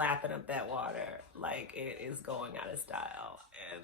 lapping up that water like it is going out of style. And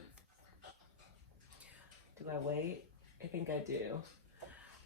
do I wait? I think I do.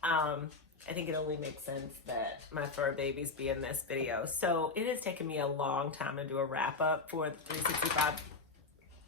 I think it only makes sense that my fur babies be in this video. So it has taken me a long time to do a wrap up for the 365.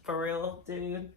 For real, dude.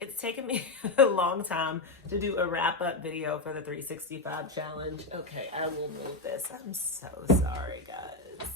It's taken me a long time to do a wrap up video for the 365 challenge. Okay, I will move this. I'm so sorry, guys.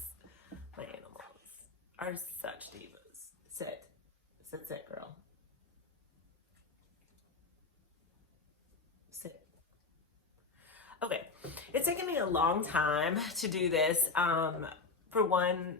My animals are such divas. Sit. Sit, sit, girl. Sit. Okay, it's taken me a long time to do this. For one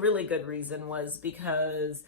really good reason was because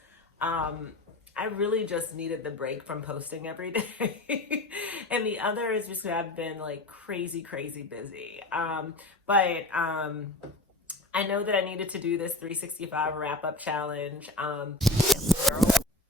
I really just needed the break from posting every day. And the other is just I've been like crazy busy. But I know that I needed to do this 365 wrap up challenge.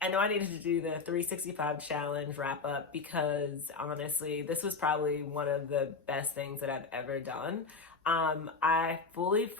I know I needed to do the 365 challenge wrap up because honestly, this was probably one of the best things that I've ever done. I fully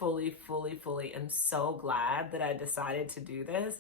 am so glad that I decided to do this.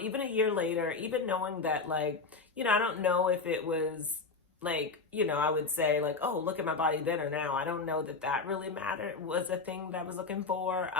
Even a year later, even knowing that, like, you know, I don't know if it was like, you know, I would say like, oh, look at my body then or now. I don't know that that really mattered, was a thing that I was looking for.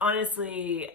Honestly,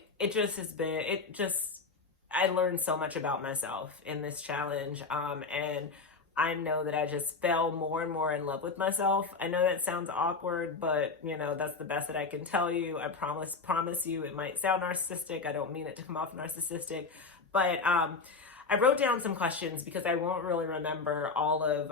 I learned so much about myself in this challenge. And I know that I just fell more and more in love with myself. I know that sounds awkward, but you know, that's the best that I can tell you. I promise you, it might sound narcissistic. I don't mean it to come off narcissistic, but I wrote down some questions because I won't really remember all of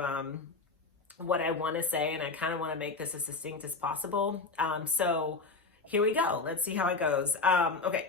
what I want to say, and I kind of want to make this as succinct as possible. So here we go. Let's see how it goes. Okay.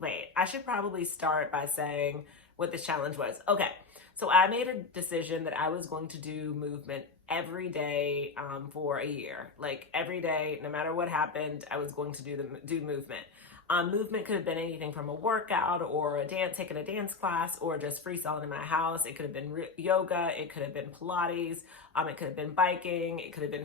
Wait, I should probably start by saying what this challenge was. Okay, so I made a decision that I was going to do movement every day for a year. Like every day, no matter what happened, I was going to do movement. Movement could have been anything from a workout or taking a dance class, or just freestyling in my house. It could have been yoga. It could have been Pilates. It could have been biking. It could have been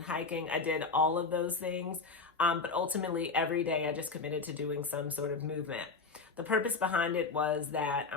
hiking. I did all of those things. But ultimately, every day I just committed to doing some sort of movement. The purpose behind it was that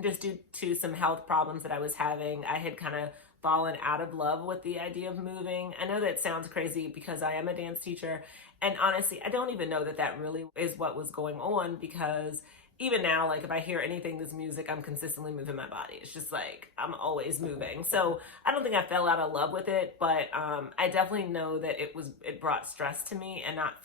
just due to some health problems that I was having, I had kind of fallen out of love with the idea of moving. I know that sounds crazy because I am a dance teacher, and honestly, I don't even know that that really is what was going on, because even now, like if I hear anything that's music, I'm consistently moving my body. It's just like I'm always moving. So I don't think I fell out of love with it, but I definitely know that it brought stress to me, and not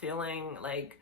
feeling like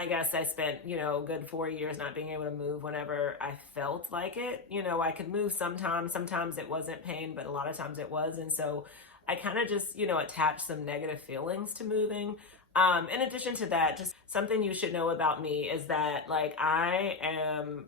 I guess I spent, you know, a good 4 years not being able to move whenever I felt like it. You know, I could move sometimes it wasn't pain, but a lot of times it was. And so I kind of just, you know, attached some negative feelings to moving. In addition to that, just something you should know about me is that like I am,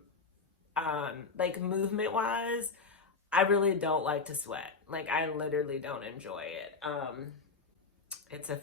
like movement wise, I really don't like to sweat. Like I literally don't enjoy it.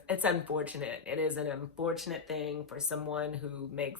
It's unfortunate. It is an unfortunate thing for someone who makes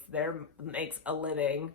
a living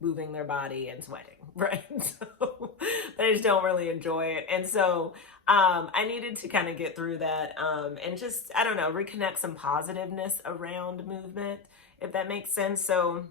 moving their body and sweating, right? So I just don't really enjoy it. And so I needed to kind of get through that and just, I don't know, reconnect some positiveness around movement, if that makes sense. So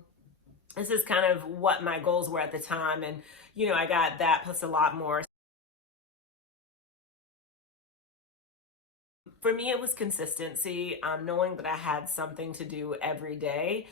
this is kind of what my goals were at the time. And, you know, I got that plus a lot more. For me, it was consistency, knowing that I had something to do every day.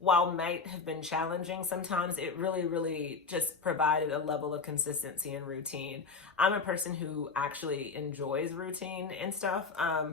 While might have been challenging sometimes, it really just provided a level of consistency and routine. I'm a person who actually enjoys routine and stuff. I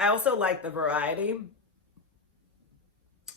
also like the variety.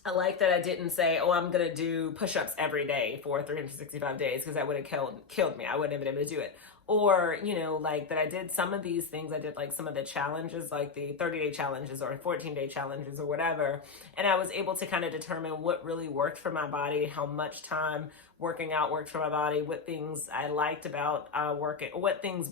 I like that I didn't say, oh, I'm going to do push-ups every day for 365 days, because that would have killed me. I wouldn't have been able to do it. Or, you know, like that I did some of these things. I did like some of the challenges, like the 30-day challenges or 14-day challenges or whatever. And I was able to kind of determine what really worked for my body, how much time working out worked for my body, what things I liked about working, what things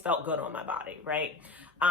felt good on my body, right?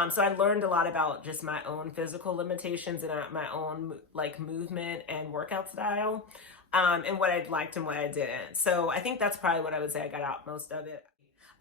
So I learned a lot about just my own physical limitations and my own like movement and workout style, and what I liked and what I didn't. So I think that's probably what I would say I got out most of it.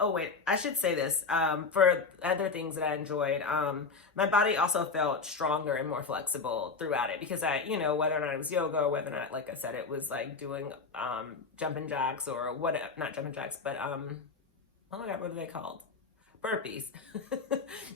Oh wait, I should say this. For other things that I enjoyed, my body also felt stronger and more flexible throughout it because whether or not it was yoga or whether or not, like I said, it was like doing jumping jacks or what, not jumping jacks, but oh my God, what are they called? Burpees.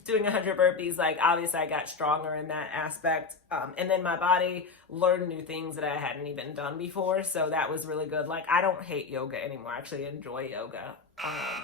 Doing 100 burpees, like obviously I got stronger in that aspect. And then my body learned new things that I hadn't even done before. So that was really good. Like I don't hate yoga anymore. I actually enjoy yoga. I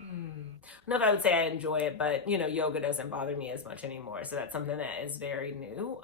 don't know if I would say I enjoy it, but yoga doesn't bother me as much anymore. So that's something that is very new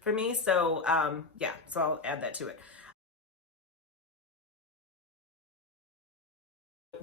for me. So yeah, so I'll add that to it.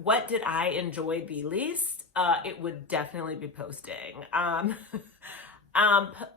What did I enjoy the least? It would definitely be posting.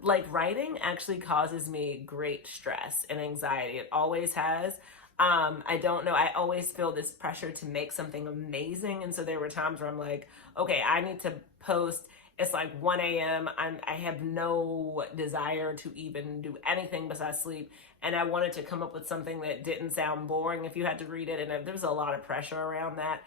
Like writing actually causes me great stress and anxiety. It always has. I don't know. I always feel this pressure to make something amazing. And so there were times where I'm like, okay, I need to post. It's like 1 a.m. I have no desire to even do anything besides sleep. And I wanted to come up with something that didn't sound boring if you had to read it. And there was a lot of pressure around that.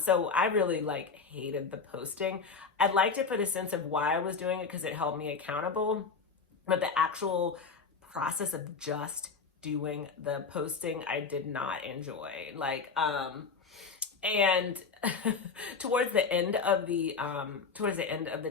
So I really like hated the posting. I liked it for the sense of why I was doing it because it held me accountable. But the actual process of just doing the posting, I did not enjoy. And towards the end of the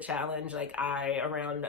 challenge, like I around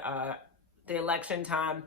the election time,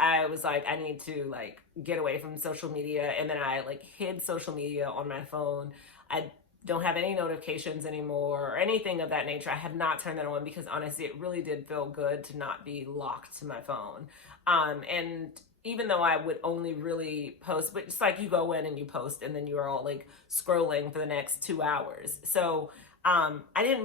I was like, I need to like get away from social media, and then I like hid social media on my phone. I don't have any notifications anymore or anything of that nature. I have not turned that on because honestly, it really did feel good to not be locked to my phone. And even though I would only really post, but it's like you go in and you post and then you're all like scrolling for the next 2 hours. So I didn't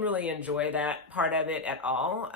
really enjoy that part of it at all.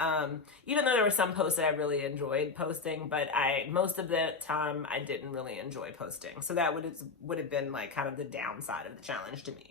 Even though there were some posts that I really enjoyed posting, but most of the time I didn't really enjoy posting. So that would have been like kind of the downside of the challenge to me.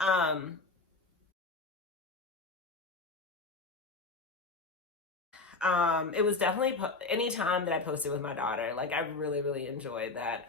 Um, it was definitely any time that I posted with my daughter. Like I really, really enjoyed that.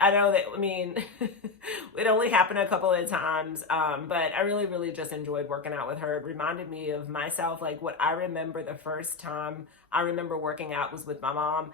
I know that, I mean, it only happened a couple of times, but I really, really just enjoyed working out with her. It reminded me of myself. Like what I remember the first time I remember working out was with my mom.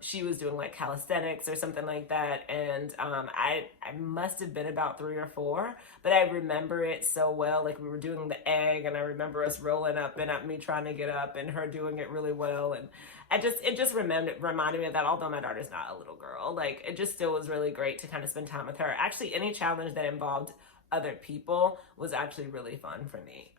She was doing like calisthenics or something like that. And I must have been about 3 or 4, but I remember it so well. Like we were doing the egg and I remember us rolling up and me trying to get up and her doing it really well. And it just reminded me of that. Although my daughter's not a little girl, like it just still was really great to kind of spend time with her. Actually, any challenge that involved other people was actually really fun for me.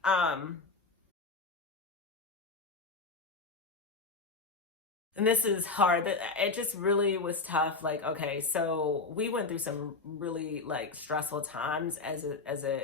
And this is hard. It just really was tough. Like, okay, so we went through some really like stressful times as a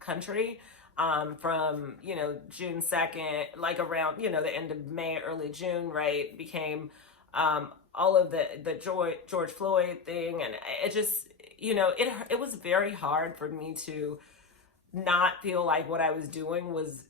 country. From June 2nd, like around the end of May, early June, right? Became all of the George Floyd thing, and it just it was very hard for me to not feel like what I was doing was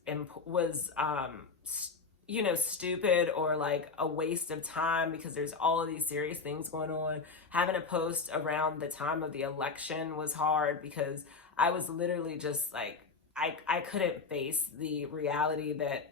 stupid or like a waste of time because there's all of these serious things going on. Having a post around the time of the election was hard because I was literally just like, I couldn't face the reality that,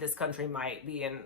this country might be in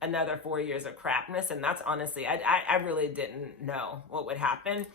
another 4 years of crapness. And that's honestly, I really didn't know what would happen.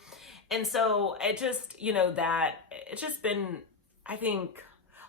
And so it just, that it's just been, I think,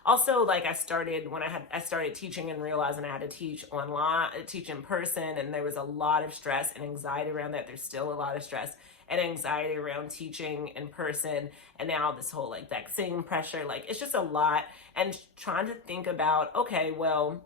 also like I started teaching and realizing I had to teach online, teach in person, and there was a lot of stress and anxiety around that. There's still a lot of stress and anxiety around teaching in person, and now this whole like vaccine pressure, like it's just a lot. And trying to think about, okay, well,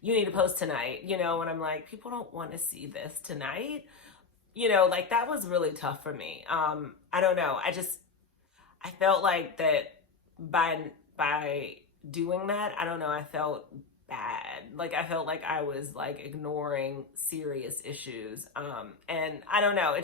you need to post tonight, and I'm like, people don't want to see this tonight, like that was really tough for me. I don't know, I felt like that by doing that, I don't know, I felt bad. Like I felt like I was like ignoring serious issues. And I don't know,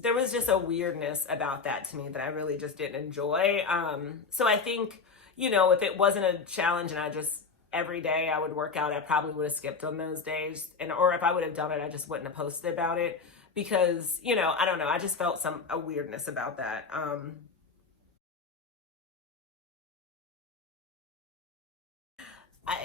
there was just a weirdness about that to me that I really just didn't enjoy. So I think, if it wasn't a challenge and I just every day I would work out, I probably would have skipped on those days. Or if I would have done it, I just wouldn't have posted about it because, I don't know, I just felt a weirdness about that.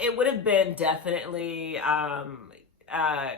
It would have been definitely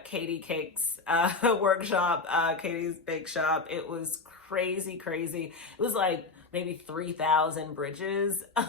Katie Cake's workshop, Katie's Bake Shop. It was crazy, crazy. It was like maybe 3,000 bridges. It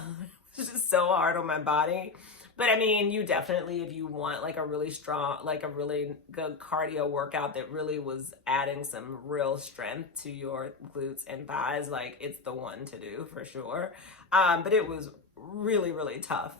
was just so hard on my body. But I mean, you definitely, if you want like a really strong, like a really good cardio workout that really was adding some real strength to your glutes and thighs, like it's the one to do for sure. But it was really, really tough.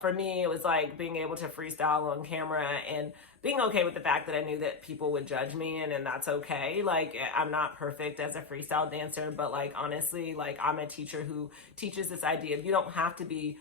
For me, it was like being able to freestyle on camera and being okay with the fact that I knew that people would judge me, and that's okay. Like, I'm not perfect as a freestyle dancer, but like, honestly, like, I'm a teacher who teaches this idea of you don't have to be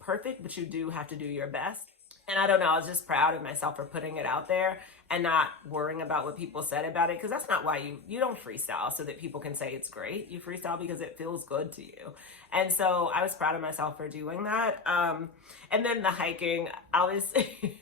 perfect, but you do have to do your best. And I don't know, I was just proud of myself for putting it out there and not worrying about what people said about it, because that's not why you don't freestyle so that people can say it's great. You freestyle because it feels good to you. And so I was proud of myself for doing that. And then the hiking, obviously,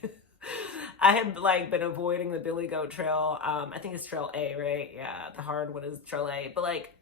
I had like been avoiding the Billy Goat Trail. I think it's Trail A, right? Yeah, the hard one is Trail A. But like,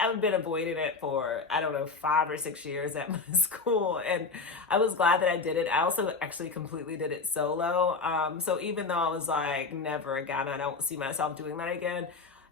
I've been avoiding it for, I don't know, 5 or 6 years at my school. And I was glad that I did it. I also actually completely did it solo. So even though I was like, never again, I don't see myself doing that again,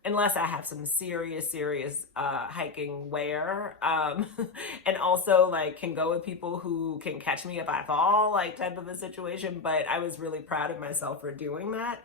unless I have some serious, serious hiking wear. And also like can go with people who can catch me if I fall, like type of a situation. But I was really proud of myself for doing that.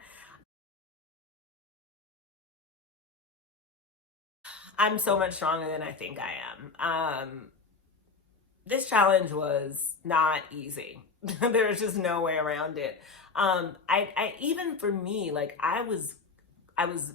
I'm so much stronger than I think I am. This challenge was not easy. There's just no way around it. I even for me, like I was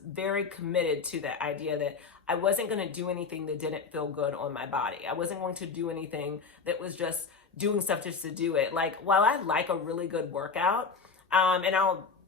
very committed to the idea that I wasn't going to do anything that didn't feel good on my body. I wasn't going to do anything that was just doing stuff just to do it. Like while I like a really good workout, and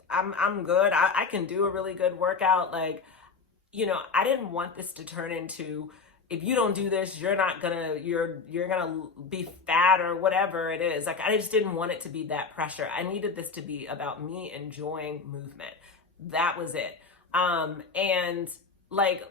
I'm good. I can do a really good workout. Like, I didn't want this to turn into, if you don't do this, you're gonna be fat or whatever it is. Like I just didn't want it to be that pressure. I needed this to be about me enjoying movement. That was it. And like,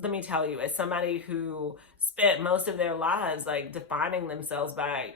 let me tell you, as somebody who spent most of their lives like defining themselves by,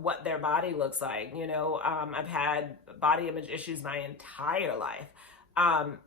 what their body looks like, I've had body image issues my entire life. Um,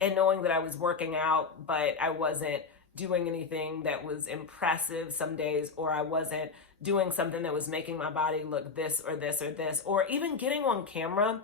and knowing that I was working out, but I wasn't doing anything that was impressive some days, or I wasn't doing something that was making my body look this or this or this, or even getting on camera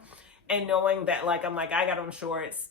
and knowing that like I'm like I got on shorts,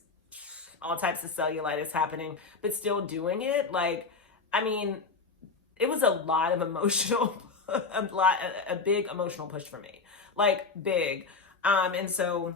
all types of cellulitis happening, but still doing it. Like, I mean, it was a lot of emotional, a big emotional push for me, like big. And so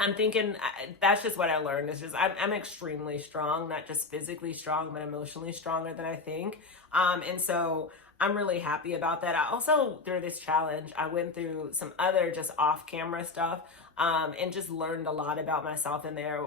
I'm thinking that's just what I learned. It's just I'm extremely strong, not just physically strong, but emotionally stronger than I think. And so I'm really happy about that. I also, through this challenge, I went through some other just off camera stuff, and just learned a lot about myself in there,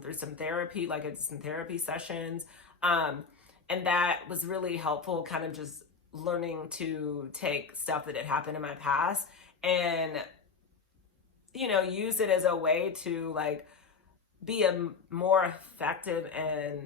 through some therapy, like I did some therapy sessions. And that was really helpful, kind of just learning to take stuff that had happened in my past and use it as a way to like be a more effective and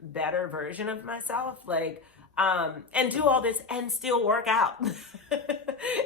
better version of myself, like and do all this and still work out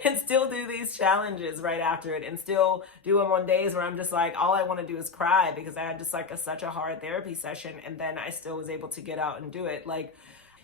and still do these challenges right after it, and still do them on days where I'm just like all I want to do is cry because I had just like such a hard therapy session, and then I still was able to get out and do it. Like,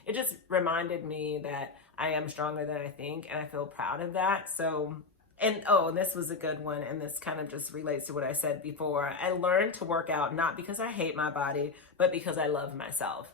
it just reminded me that I am stronger than I think, and I feel proud of that. So, and oh, and this was a good one, and this kind of just relates to what I said before. I learned to work out not because I hate my body, but because I love myself.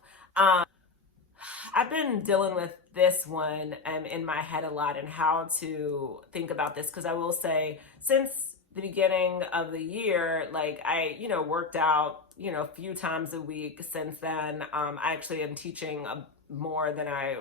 I've been dealing with this one in my head a lot, and how to think about this, because I will say, since the beginning of the year, like I, worked out, a few times a week since then. I actually am teaching more than I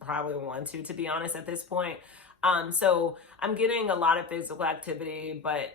probably want to be honest, at this point. So I'm getting a lot of physical activity, but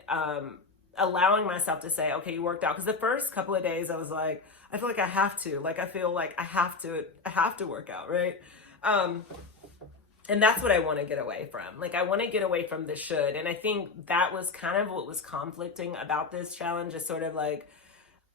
allowing myself to say, okay, you worked out. Because the first couple of days I was like, I feel like I have to. Like, I feel like I have to work out, right? Um, and that's what I want to get away from. Like, I want to get away from the should. And I think that was kind of what was conflicting about this challenge, is sort of like,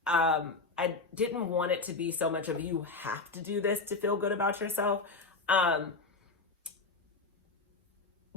I didn't want it to be so much of you have to do this to feel good about yourself.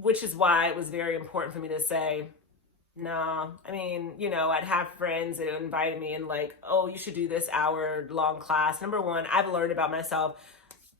which is why it was very important for me to say, no, I mean, I'd have friends that invited me and like, oh, you should do this hour-long class. Number one, I've learned about myself.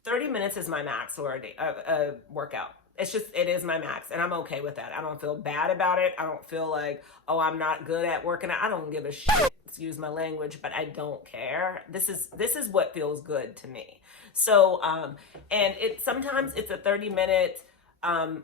30 minutes is my max for a workout. It is my max, and I'm okay with that. I don't feel bad about it. I don't feel like, oh, I'm not good at working out. I don't give a shit, excuse my language, but I don't care. This is what feels good to me. So, and sometimes it's a 30-minute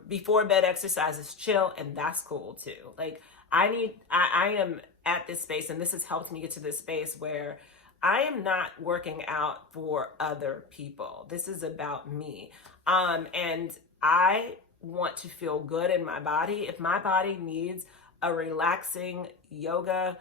before bed exercises, chill, and that's cool too. Like I am at this space, and this has helped me get to this space where I am not working out for other people. This is about me. And I want to feel good in my body. If my body needs a relaxing yoga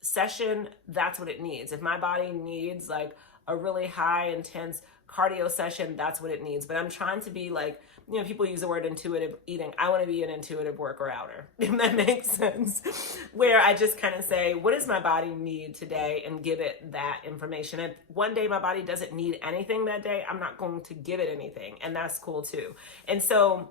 session, that's what it needs. If my body needs like a really high intense cardio session, that's what it needs. But I'm trying to be like, people use the word intuitive eating. I want to be an intuitive worker-outer, if that makes sense, where I just kind of say, what does my body need today, and give it that information. And one day my body doesn't need anything that day, I'm not going to give it anything, and that's cool too. And so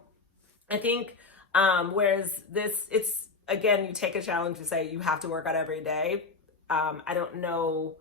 I think, whereas it's, again, you take a challenge to say you have to work out every day. I don't know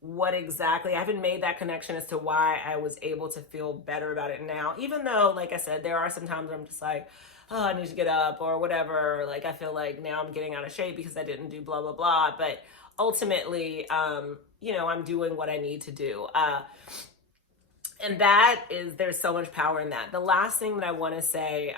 what exactly, I haven't made that connection as to why I was able to feel better about it now, even though, like I said, there are some times where I'm just like, oh, I need to get up or whatever. Like, I feel like now I'm getting out of shape because I didn't do blah, blah, blah. But ultimately, I'm doing what I need to do. And there's so much power in that. The last thing that I want to say,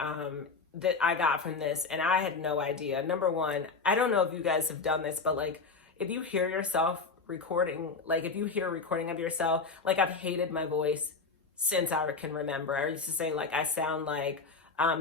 that I got from this, and I had no idea. Number one, I don't know if you guys have done this, but like, if you hear yourself recording, like if you hear a recording of yourself, like I've hated my voice since I can remember. I used to say like I sound like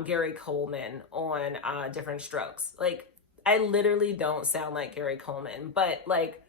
Gary Coleman on Different Strokes. Like I literally don't sound like Gary Coleman, but like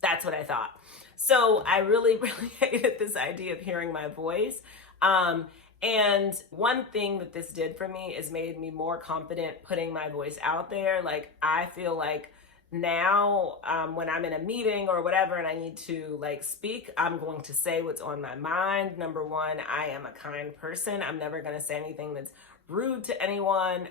that's what I thought. So I really, really hated this idea of hearing my voice. And one thing that this did for me is made me more confident putting my voice out there. Like I feel like now when I'm in a meeting or whatever and I need to like speak, I'm going to say what's on my mind. Number one, I am a kind person. I'm never going to say anything that's rude to anyone.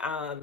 I'm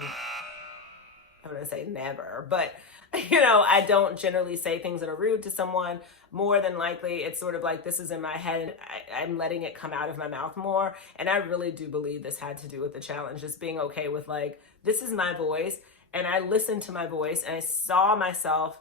going to say never, but I don't generally say things that are rude to someone. More than likely, it's sort of like this is in my head. I'm letting it come out of my mouth more. And I really do believe this had to do with the challenge, just being okay with like, this is my voice. And I listened to my voice and I saw myself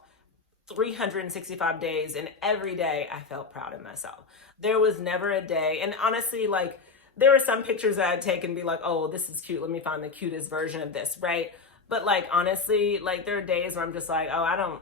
365 days, and every day I felt proud of myself. There was never a day. And honestly, like there were some pictures that I'd take and be like, oh, this is cute. Let me find the cutest version of this, right? But like, honestly, like there are days where I'm just like, oh,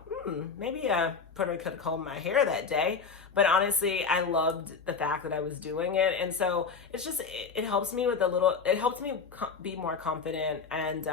maybe I probably could have combed my hair that day. But honestly, I loved the fact that I was doing it. And so it's just, it helps me it helped me be more confident. And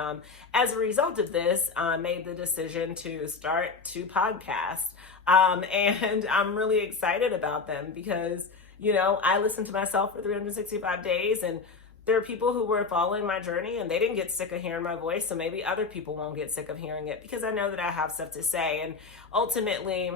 as a result of this, I made the decision to start 2 podcasts. And I'm really excited about them because, I listened to myself for 365 days, and there are people who were following my journey and they didn't get sick of hearing my voice. So maybe other people won't get sick of hearing it because I know that I have stuff to say. And ultimately,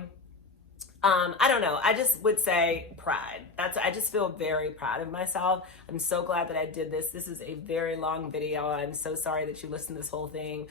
I don't know. I just would say pride. I just feel very proud of myself. I'm so glad that I did this. This is a very long video. I'm so sorry that you listened to this whole thing.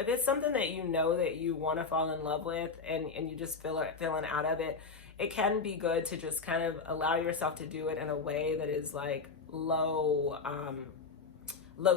If it's something that that you want to fall in love with and you just feeling out of it, it can be good to just kind of allow yourself to do it in a way that is like low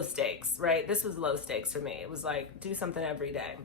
stakes, right? This was low stakes for me. It was like, do something every day.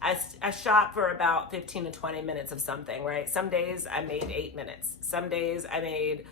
I shot for about 15 to 20 minutes of something, right? Some days I made 8 minutes. Some days I made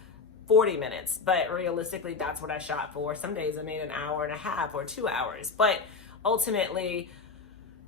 40 minutes, but realistically, that's what I shot for. Some days I made an hour and a half or 2 hours. But ultimately,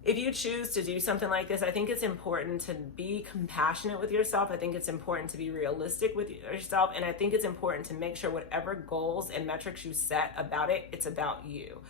if you choose to do something like this, I think it's important to be compassionate with yourself. I think it's important to be realistic with yourself. And I think it's important to make sure whatever goals and metrics you set about it, it's about you.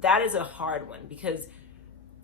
That is a hard one because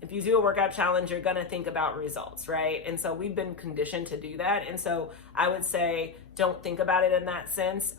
if you do a workout challenge, you're going to think about results, right? And so we've been conditioned to do that. And so I would say, don't think about it in that sense.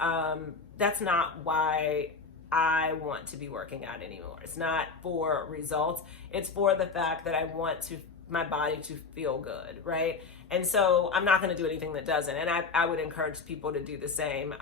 That's not why I want to be working out anymore. It's not for results. It's for the fact that I want to my body to feel good, right? And so I'm not going to do anything that doesn't. And I would encourage people to do the same.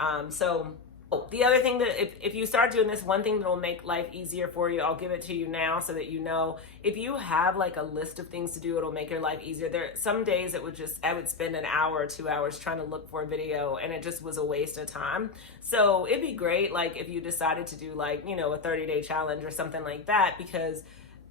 The other thing that if you start doing this, one thing that will make life easier for you, I'll give it to you now so that you know, if you have like a list of things to do, it'll make your life easier. There some days I would spend an hour or 2 hours trying to look for a video, and it just was a waste of time. So it'd be great like if you decided to do like, you know, a 30-day challenge or something like that, because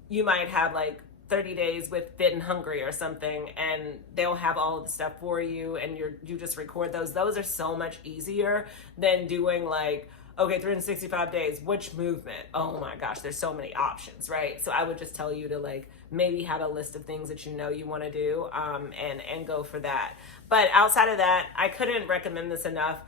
you might have like 30 days with Fit and Hungry or something, and they'll have all of the stuff for you, and you just record those. Those are so much easier than doing like, okay, 365 days, which movement? Oh my gosh, there's so many options, right? So I would just tell you to like maybe have a list of things that you know you want to do, and go for that. But outside of that, I couldn't recommend this enough.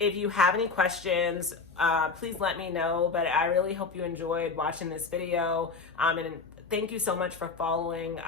If you have any questions, please let me know. But I really hope you enjoyed watching this video. And thank you so much for following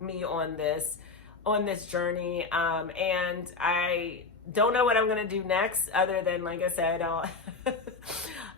me on this journey. And I don't know what I'm gonna do next, other than, like I said,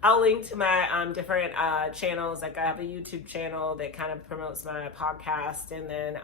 I'll link to my different channels. Like I have a YouTube channel that kind of promotes my podcast, and then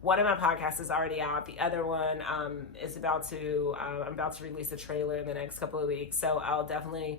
one of my podcasts is already out. The other one is I'm about to release a trailer in the next couple of weeks. So I'll definitely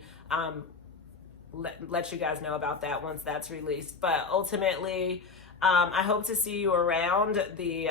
let you guys know about that once that's released. But ultimately, I hope to see you around the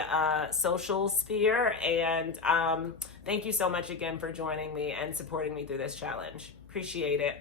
social sphere. And thank you so much again for joining me and supporting me through this challenge. Appreciate it.